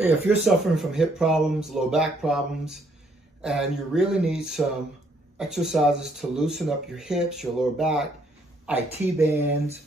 Hey, if you're suffering from hip problems, low back problems, and you really need some exercises to loosen up your hips, your lower back, IT bands,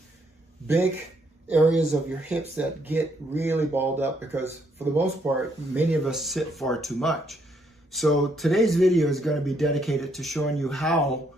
big areas of your hips that get really balled up because for the most part, many of us sit far too much. So today's video is going to be dedicated to showing you how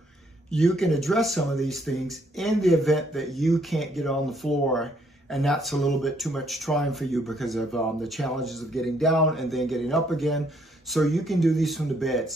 you can address some of these things in the event that you can't get on the floor and that's a little bit too much trying for you because of the challenges of getting down and then getting up again. So you can do these from the bed.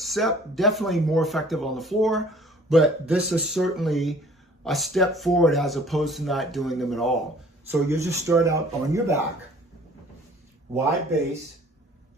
Definitely more effective on the floor, but this is certainly a step forward as opposed to not doing them at all. So you just start out on your back, wide base,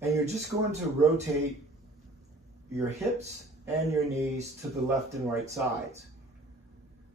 and you're just going to rotate your hips and your knees to the left and right sides.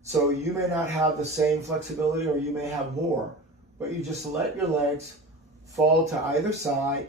So you may not have the same flexibility or you may have more, but you just let your legs fall to either side,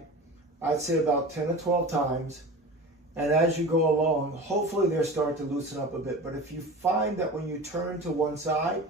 I'd say about 10 to 12 times. And as you go along, hopefully they'll start to loosen up a bit. But if you find that when you turn to one side,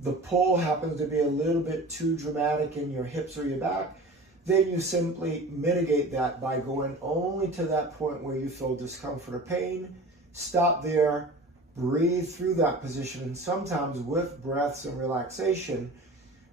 the pull happens to be a little bit too dramatic in your hips or your back, then you simply mitigate that by going only to that point where you feel discomfort or pain. Stop there, breathe through that position, and sometimes with breaths and relaxation,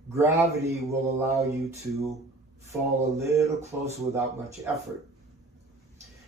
gravity will allow you to fall a little closer without much effort.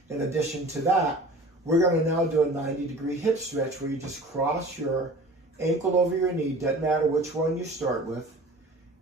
In addition to that, we're going to now do a 90-degree hip stretch where you just cross your ankle over your knee, doesn't matter which one you start with,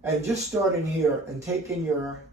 and just starting here and taking your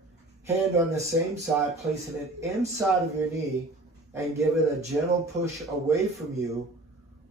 hand on the same side, placing it inside of your knee and give it a gentle push away from you,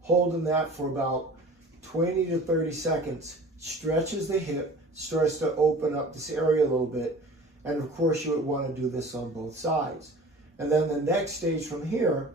holding that for about 20 to 30 seconds, stretches the hip, starts to open up this area a little bit, and of course you would want to do this on both sides. And then the next stage from here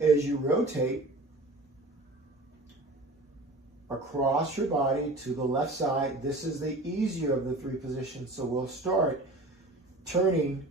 is you rotate across your body to the left side. This is the easier of the three positions, so we'll start turning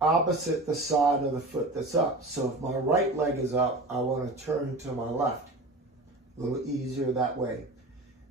opposite the side of the foot that's up. So if my right leg is up, I want to turn to my left. A little easier that way.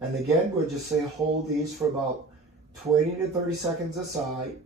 And again, we'll just say hold these for about 20 to 30 seconds aside,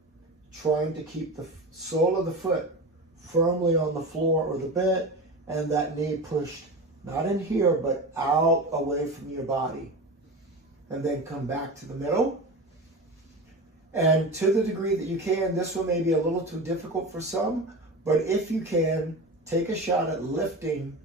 trying to keep the sole of the foot firmly on the floor or the bed, and that knee pushed not in here, but out away from your body. And then come back to the middle. And to the degree that you can, this one may be a little too difficult for some, but if you can, take a shot at lifting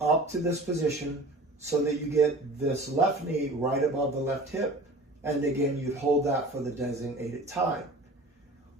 up to this position so that you get this left knee right above the left hip. And again, you'd hold that for the designated time.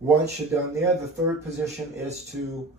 Once you're done there, the third position is to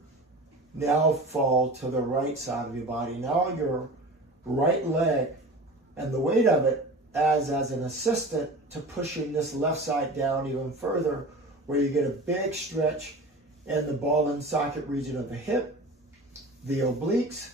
now fall to the right side of your body. Now your right leg and the weight of it as an assistant to pushing this left side down even further, where you get a big stretch in the ball and socket region of the hip, the obliques,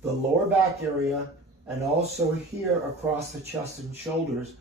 the lower back area, and also here across the chest and shoulders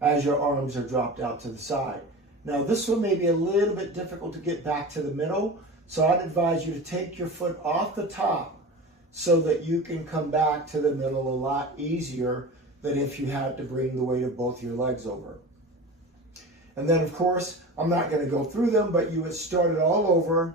as your arms are dropped out to the side. Now this one may be a little bit difficult to get back to the middle, so I'd advise you to take your foot off the top so that you can come back to the middle a lot easier than if you had to bring the weight of both your legs over. And then of course, I'm not going to go through them, but you would start it all over,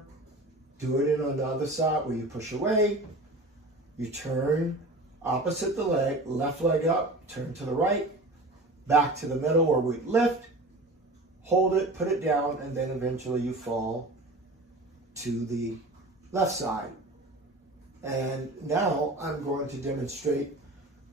do it on the other side where you push away, you turn opposite the leg, left leg up, turn to the right, back to the middle where we lift, hold it, put it down, and then eventually you fall to the left side. And now I'm going to demonstrate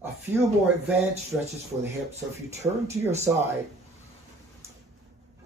a few more advanced stretches for the hip. So if you turn to your side,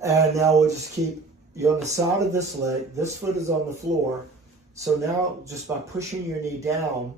and now we'll just keep you on the side of this leg, this foot is on the floor. So now just by pushing your knee down,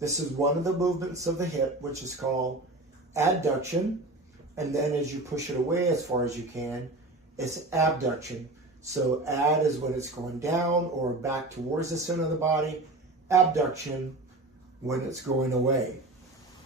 this is one of the movements of the hip, which is called adduction. And then as you push it away as far as you can, it's abduction. So add is when it's going down or back towards the center of the body. Abduction when it's going away.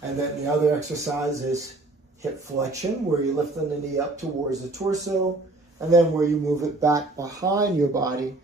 And then the other exercise is hip flexion, where you're lifting the knee up towards the torso. And then where you move it back behind your body,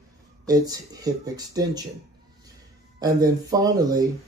it's hip extension. And then finally,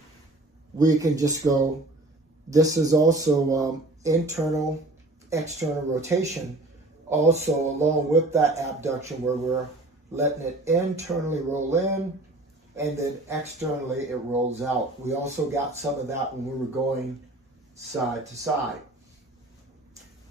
we can just go, this is also internal, external rotation. Also, along with that abduction where we're letting it internally roll in, and then externally it rolls out. We also got some of that when we were going side to side.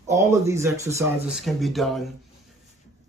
All of these exercises can be done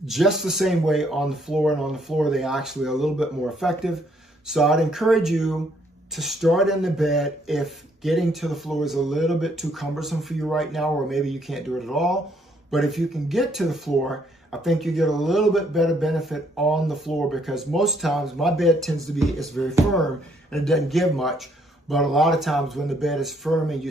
just the same way on the floor, and on the floor they actually are a little bit more effective. So I'd encourage you to start in the bed if getting to the floor is a little bit too cumbersome for you right now, or maybe you can't do it at all. But if you can get to the floor, I think you get a little bit better benefit on the floor, because most times my bed tends to be, it's very firm and it doesn't give much. But a lot of times when the bed is firm and you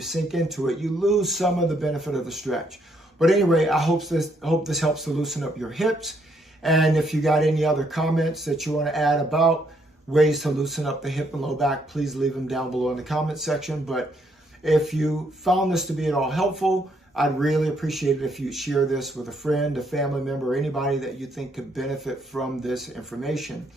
sink into it, you lose some of the benefit of the stretch. But anyway, I hope this helps to loosen up your hips. And if you got any other comments that you want to add about ways to loosen up the hip and low back, please leave them down below in the comment section. But if you found this to be at all helpful, I'd really appreciate it if you share this with a friend, a family member, or anybody that you think could benefit from this information.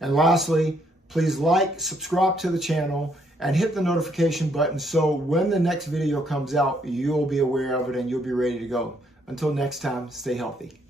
And lastly, please like, subscribe to the channel, and hit the notification button so when the next video comes out, you'll be aware of it and you'll be ready to go. Until next time, stay healthy.